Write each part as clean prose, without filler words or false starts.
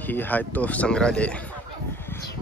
ही आहे तो संग्रहालय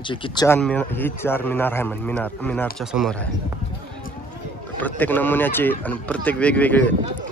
जे की चार मिनार आहे. मिनारच्या समोर आहे. प्रत्येक नमुन्याचे आणि प्रत्येक वेगवेगळे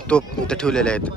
तोप इथे ठेवलेले आहेत.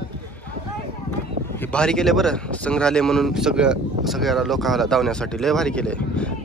हे भारी केले बरं संग्रहालय म्हणून. सगळ्या लोकांना धावण्यासाठी लय भारी केले.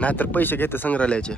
नाहीतर पैसे घेते संग्रहालयाचे.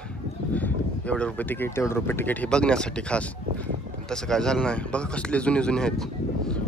एवढे रुपये तिकीट तेवढे रुपये तिकीट हे बघण्यासाठी खास. पण तसं काय झालं नाही. बघा कसले जुने आहेत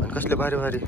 आणि कसले भारी भारी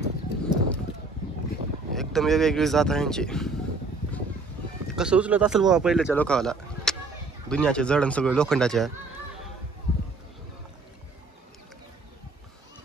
एकदम वेगवेगळी जात आहे यांची. कसं उचलत असेल बाबा पहिल्याच्या लोकांना. दुनियाचे जडण सगळे लोखंडाचे आहे.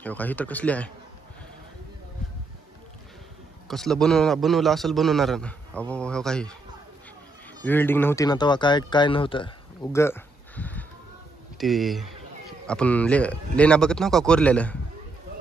हे काही तर कसले आहे. कसलं बनवलं असेल बनवणार ना. अहो हो काही वेल्डिंग नव्हती ना तेव्हा. काय नव्हतं. ते आपण लेण्या बघत ना का कोरलेलं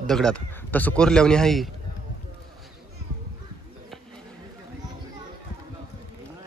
दगडात तसं कोरल्यावनी आहे.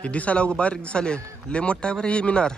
हे दिसायला उगं बारीक दिसाले. लय मोठा आहे बरं हे मिनार.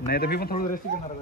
नाही तर मी पण थोडं रेस्ट करणार.